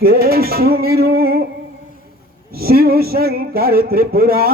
के सुमिरू शिव शंकर त्रिपुरा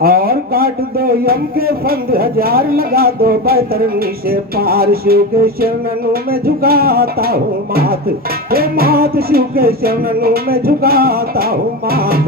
और काट दो यम के फंद हजार लगा दो बैतरनी से पार। शिव के शरणों में झुकाता हूँ माथ, हे माथ शिव के शरणों में झुकाता हूँ माथ।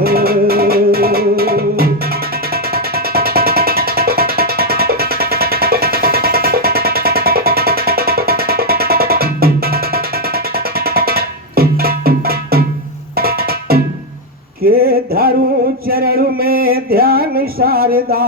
के धरू चरण में ध्यान शारदा,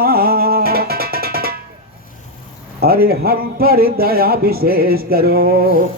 अरे हम पर दया विशेष करो।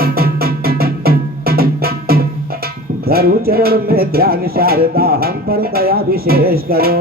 धरू चरण में ध्यान शारदा, हम पर दया विशेष करो।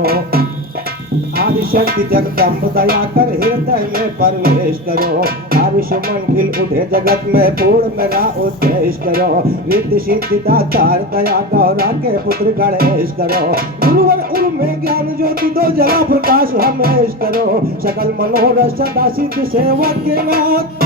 आदिशक्ति जगदम्ब दया कर हृदय में प्रवेश करो। आयुष्मान खिल उठे जगत में पूर्ण मेरा उद्देश्य करो। रिद्धि सिद्धि दातार दया गौरा के पुत्र गणेश करो। गुरुवर उर में ज्ञान ज्योति दो जला प्रकाश हमेश करो। सकल मनोरथ सदा सिद्ध सेवक के नाथ,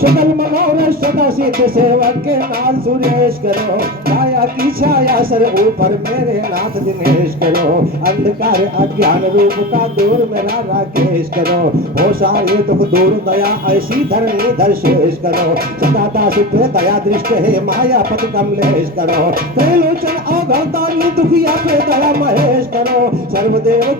सकल मनोरथ सदा सिद्ध सेवक के नाथ सुरेश करो। काया की छाया सर ऊपर मेरे नाथ दिनेश करो। अंधकार अज्ञान रूप का दूर मेरा राकेश करो। हो सारे दुख दूर दया ऐसी धरणी दर्शेश करो। सदा सुख दया दृष्ट है माया पति कमलेश करो। त्रिलोचन अवतारी दुखिया पे दया महेश करो। सर्वदेव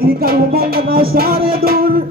की करूं वंदना सारे दूर।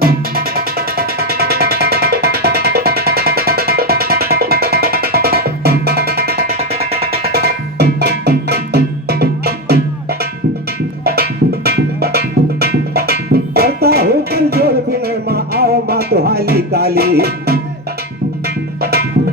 करता हूँ कर जोर विनय माँ आओ माँ तुहाली काली।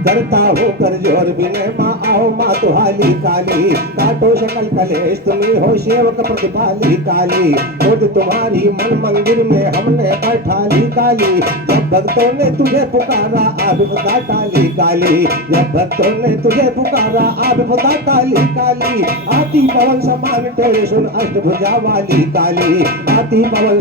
करता हो कर जोर विनय माँ आओ माँ तुहाली काली। काटो सकल कलेश तुम्ही हो सेवक प्रतिपाली काली। खुद तुम्हारी मन मंदिर में हमने बैठा ली काली। जब भक्तों ने तुझे पुकारा आप बता टाली काली। जब भक्तों ने तुझे पुकारा आप बता टाली काली। आती पवन समान तेरे सुन अष्टभुजा वाली काली। आती पवन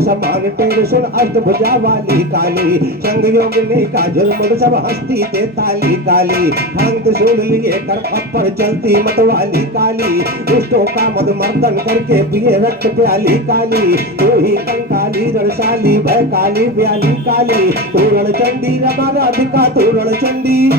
समान तेरे सुन अष्टभुजा वाली काली। संग योगिनी का झुरमुट सब हस्ती दे ताली काली। भक्त सुन लिए कर पर चलती मत वाली काली। दुष्टों का मद मर्दन करके पिए रक्त प्याली काली। तू ही कंकाली रणशाली भय काली ब्याली काली। तू रणचंडी रमा राधिका तू रणचंडी।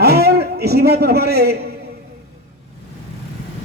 और इसी बात पर हमारे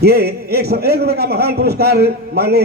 ये 101 रुपए का महान पुरस्कार माने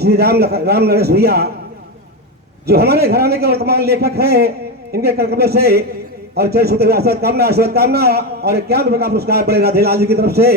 श्री राम नरेश भैया, जो हमारे घराने के वर्तमान लेखक हैं, इनके कर्तव्य से और चरण छूते हुए आशीर्वाद कामना और 51 रुपए का पुरस्कार बड़े राधे लाल जी की तरफ से,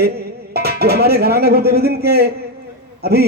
जो हमारे घराने को देवी दिन के अभी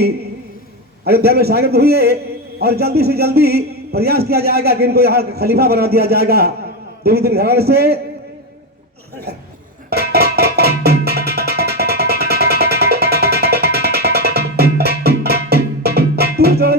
अयोध्या में शागिर्द हुए और जल्दी से जल्दी प्रयास किया जाएगा कि इनको यहाँ खलीफा बना दिया जाएगा देवी दिन घराने से।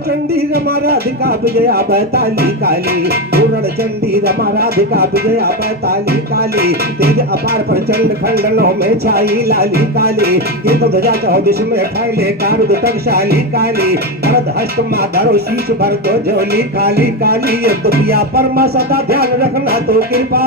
चंडी रमा राधिका विजया बैताली काली। पूर्ण चंडी रमा राधिका विजया बैताली काली। तेज अपार प्रचंड खंडनों में छाई लाली काली। ये तो ध्वजा 24 में फैले कारुद टकशाली काली। भरत हस्त माधरो शीश भर दो झोली काली काली। ये दुखिया परमा सदा ध्यान रखना तो कृपा।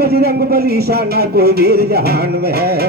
बजरंग बली शाना कोई वीर जहान में है।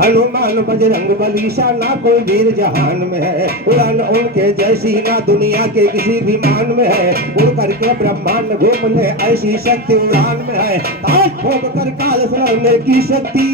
हनुमान बजरंग बली शाना कोई वीर जहान में है। उड़ान उनके जैसी ना दुनिया के किसी विमान में है। उड़ करके ब्रह्मांड घूम ले ऐसी शक्ति उड़ान में है। ताज ठोक कर काल सुनाने की शक्ति।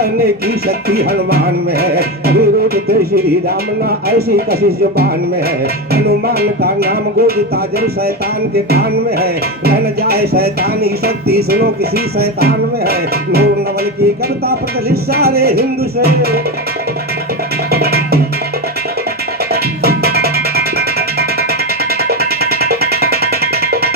करने की शक्ति हनुमान में है। कभी रोकते श्री राम ना ऐसी कशिश जुबान में है। हनुमान का नाम गूंजता जब शैतान के कान में है। न जाए शैतानी शक्ति सुनो किसी शैतान में है। नूर नवल की कविता प्रचलित सारे हिंदू से।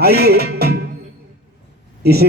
आइए इस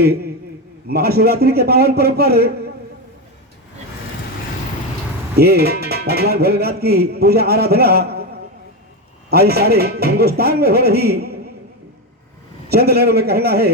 महाशिवरात्रि के पावन पर्व पर ये भगवान भोलेनाथ की पूजा आराधना आज सारे हिंदुस्तान में हो रही। चंद लहरों में कहना है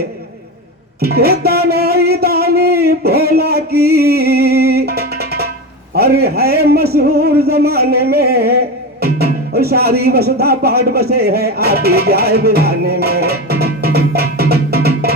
कि दानाई दानी भोला की अरे है मशहूर जमाने में। और सारी वसुधा बांट बसे है आप ही जाए बिराने में।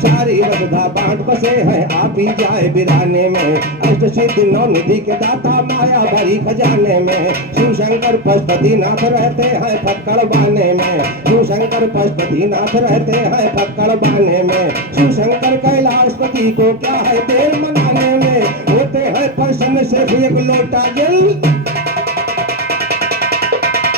सारी वसुधा बांट बसे है आप ही जाए बिराने में। अष्ट सिद्धि नौ निधि के दाता माया भरी खजाने में। शिव शंकर पशुपतिनाथ रहते हैं पक्कड़ बाने में। शिव शंकर पशुपतिनाथ रहते हैं पक्कड़ बाने में। शिव शंकर कैलाशपति को क्या है देर मनाने में। होते हैं प्रसन्न सिर्फ एक लोटा जल।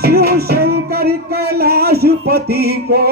शिव शंकर कैलाशपति को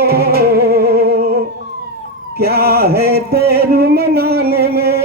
क्या है देर मनाने में।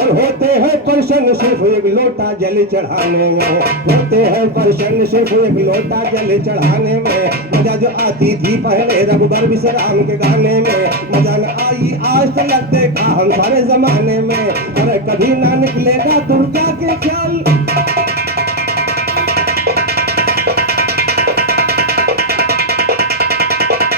और होते हैं प्रसन्न सिर्फ एक लोटा जल चढ़ाने में। होते हैं प्रसन्न सिर्फ एक लोटा जल चढ़ाने में। मजा जो आती थी पहले रघुबर विश्राम के गाने में। मजा न आई आज तक देखा हम सारे जमाने में। अरे कभी ना निकलेगा दुर्गा के ख्याल।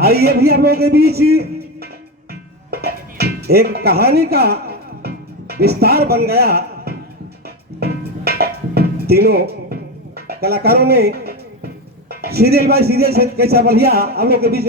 आइए भी हम लोगों के बीच एक कहानी का विस्तार बन गया। तीनों कलाकारों ने सीरियल बाय सीरियल से कैसा बढ़िया हम लोग के बीच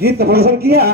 गीत का प्रदर्शन किया।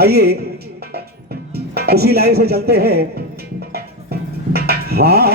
आइए उसी लाइन से चलते हैं। हाँ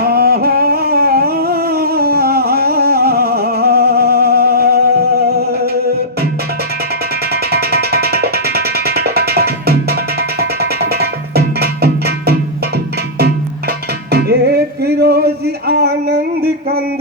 एक रोज आनंद कंद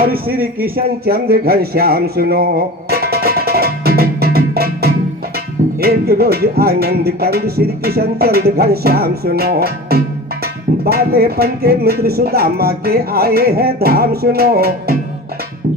और श्री किशन चंद्र घनश्याम सुनो। एक रोज आनंद कंद श्री किशन चंद्र घनश्याम सुनो। बालेपन के मित्र सुदामा के आए हैं धाम सुनो।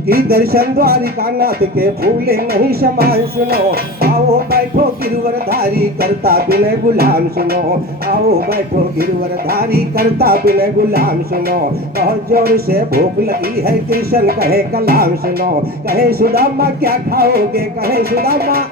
की दर्शन द्वारिका नाथ के फूले नहीं समान सुनो। आओ बैठो गिरवर धारी करता बिनय गुलाम सुनो। आओ बैठो गिरवर धारी करता बिनय गुलाम सुनो। बहुत जोर से भूख लगी है कृष्ण कहे कलाम सुनो। कहे सुदामा क्या खाओगे कहे सुदामा।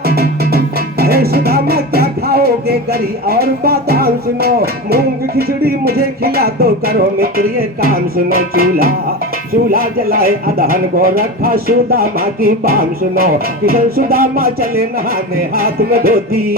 कहे सुदामा क्या खाओगे गरी और बादाम सुनो। मूंग खिचड़ी मुझे खिला दो करो मित्र ये काम सुनो। चूल्हा चूल्हा जलाए अदहन को रखा सुदामा की बाम सुनो। किशन सुदामा चले नहाने हाथ में धोती।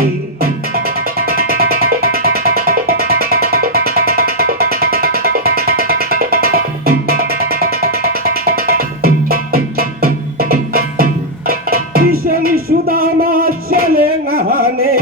किशन सुदामा चले नहाने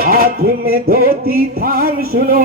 हाथ में धोती थाम सुनो।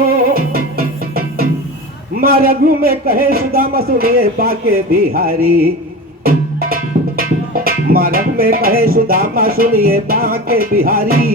माँ रघु में कहे सुदामा सुनिए बाके बिहारी। माँ रघु में कहे सुदामा सुनिए बाके बिहारी।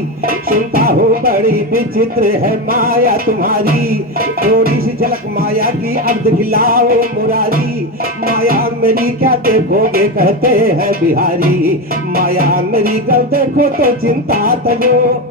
सुनता हो बड़ी विचित्र है माया तुम्हारी। थोड़ी सी झलक माया की अब दिखलाओ मुरारी। माया मेरी क्या देखोगे कहते हैं बिहारी। माया मेरी कर देखो तो चिंता तजो।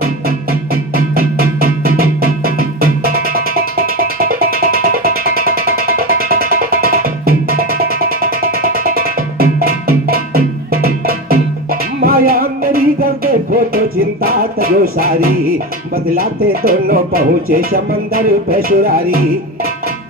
माया मेरी कर देखो तो चिंता तजो सारी। बदलाते दोनों पहुंचे समंदर पे सुरारी।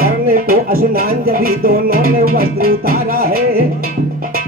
करने को स्नान जभी दोनों ने वस्त्र उतारा है।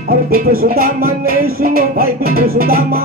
और विप्र सुदामा ने सुनो भाई विप्र सुदामा।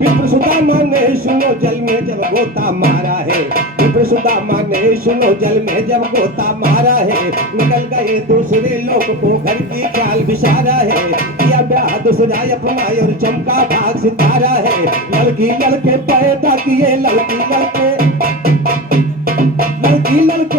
विप्र सुदामा ने सुनो जल में जब गोता मारा है, विप्र सुदामा ने सुनो जल में जब गोता मारा है, निकल गए दूसरे लोग को घर की ख्याल बिसारा है, किया ब्याह दूसरा अपना और चमका भाग सितारा है, लड़की लड़के पैदा किए लड़के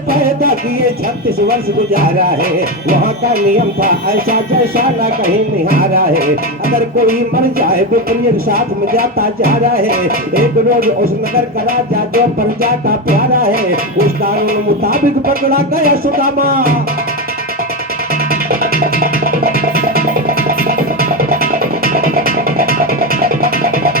पैदा किए 36 वर्ष गुजारा है, वहाँ का नियम था ऐसा जैसा ना कहीं निहारा है, अगर कोई मर जाए तो प्रिय साथ में जाता जा रहा है, एक रोज उस नगर का राजा जो प्रजा का प्यारा है, उस कानून मुताबिक पकड़ा गया सुदामा।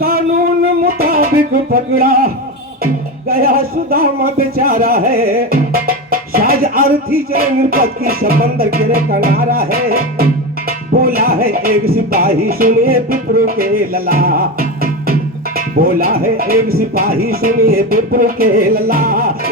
कानून मुताबिक पकड़ा गया सुदामा बेचारा है, साज आरती चले नृपत की समंदर के किनारा है, बोला है एक सिपाही सुनिए विप्र के लला, बोला है एक सिपाही सुनिए विप्र के लला,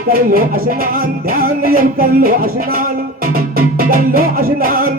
कर लो स्नान ध्यान कर लो स्नान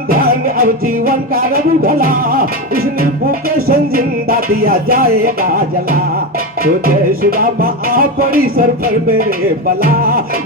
ध्यान अब जीवन का रघु ढला, इस निर्भू के जिंदा दिया जाएगा जला, तो जय सुदामा आ पड़ी सर पर मेरे बला,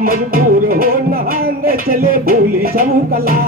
मजबूर हो नहाने चले भूली सब कला,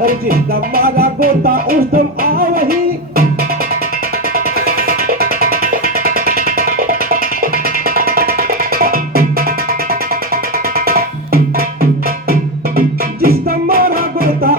और जिस दम मारा गोता उस दम आ वही,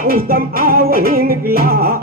उस दम आ वही निकला,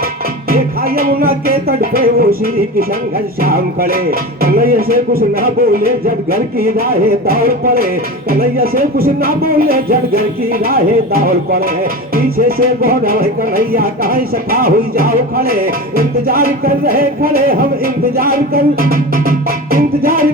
देखा यमुना के तट पे वो श्री किशन घनश्याम खड़े, कन्हैया से कुछ ना बोले जब घर की राहें दौड़ पड़े, कन्हैया से कुछ ना बोले जब घर की राहें दौड़ पड़े, पीछे से गौरव कन्हैया कहीं सखा हुई जाओ खड़े, इंतजार कर रहे खड़े हम इंतजार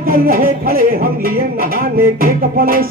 कर रहे खड़े हम लिए नहाने के कपड़े,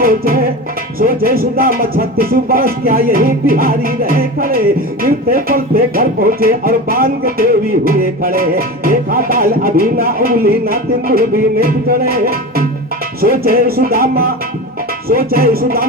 सोचे सुदामा 36 बरस क्या यही बिहारी रहे खड़े, गिरते पड़ते घर पहुंचे और बांध के देवी हुए खड़े, देखा दाल अभी ना उंगली ना तिंदुर भी नहीं चढ़े, सोचे सुदामा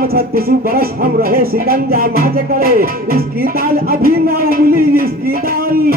36 बरस हम रहे शिकंजा माज करे, इसकी दाल अभी ना उंगली इसकी दाल,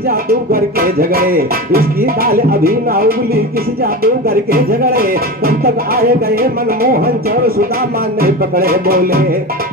जादूगर के झगड़े, इसकी दाल अभी ना उगली किस जादूगर के झगड़े, तब तक आए गए मनमोहन चौर सुदामा ने पकड़े,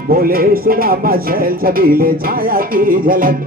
बोले सुदामा छैल छबीले छाया की झलक,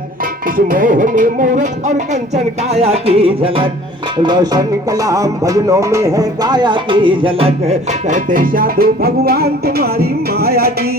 इस मोहनी मूरत और कंचन काया की झलक, रोशन कलाम भजनों में है गाया की झलक, कहते साधु भगवान तुम्हारी माया की।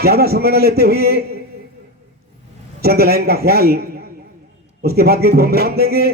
ज्यादा समय न लेते हुए चंद लाइन का ख्याल, उसके बाद गीत को हम विराम देंगे।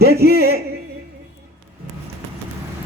देखिए,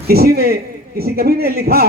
किसी कवि ने लिखा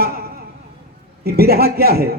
कि बिरहा क्या है,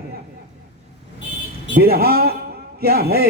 बिरहा क्या है,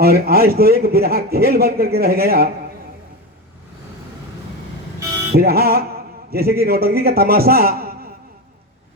और आज तो एक बिरहा खेल बन करके रह गया। बिरहा जैसे कि नौटंकी का तमाशा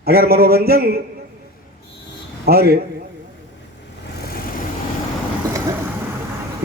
अगर मनोरंजन और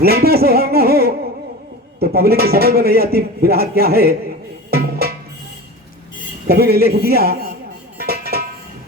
नैता सुहावना हो तो पब्लिक की समझ में नहीं आती बिरहा क्या है। कवि ने लिख दिया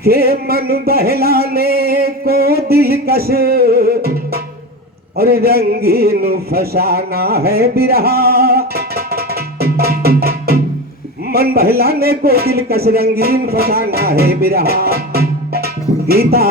कि मन बहलाने को दिलकश और रंगीन फसाना है बिरहा, मन बहलाने को दिलकश रंगीन फसाना है बिरहा। गीता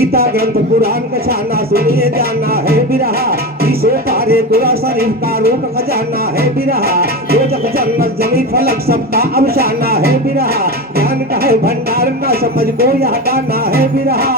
गीता ग्रंथ पुराण का छाना सुनिए जाना है बिरहा, इसे तारे कुरा शरीफ का रूप खजाना है बिरहा, दोजख जन्नत जमी फलक सबका अवसाना है बिरहा, ज्ञान का है भंडार ना समझ को यह गाना है बिरहा,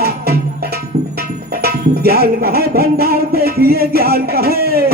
ज्ञान का है भंडार देखिए ज्ञान का है,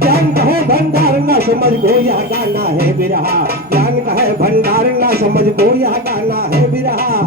ज्ञान का है भंडार ना समझ को यह गाना है बिरहा, ज्ञान का है भंडार ना समझ को यह गाना है बिरहा,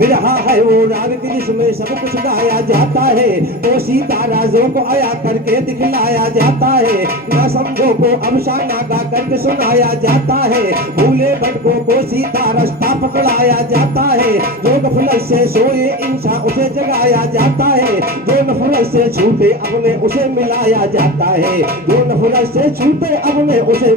बिरहा है वो राग की जिसमें सब कुछ गाया जाता है, वो सीता राजों को आया करके दिखलाया जाता है, ना समझो को अफसाना गा करके सुनाया जाता है, भूले भटकों को सीधा रास्ता पकड़ाया जाता है, जो गफलत से सोए इंसान उसे जगाया जाता है, जो नफरत से छूटे अपने उसे मिलाया जाता है, जो नफरत से छूटे अपने उसे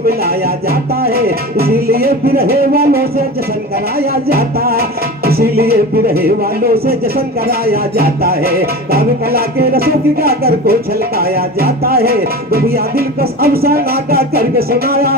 मिलाया जाता है, इसीलिए बिरहे वालों से जश्न कराया जाता है, इसीलिए बिरहे वालों से जश्न कराया जाता है, काव्य कला के रसों की गाकर को छलकाया जाता है, दुनिया दिलकश अफसाना गा करके सुनाया।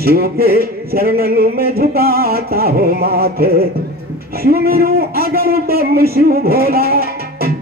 शिव के चरणों में झुकाता हूँ माथे, शिव मेरू अगर दम शिव भोला,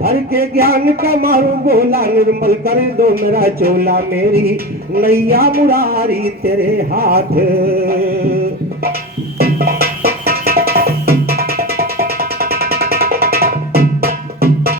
भर के ज्ञान का मारू बोला, निर्मल कर दो मेरा चोला, मेरी नैया मुरारी तेरे हाथ।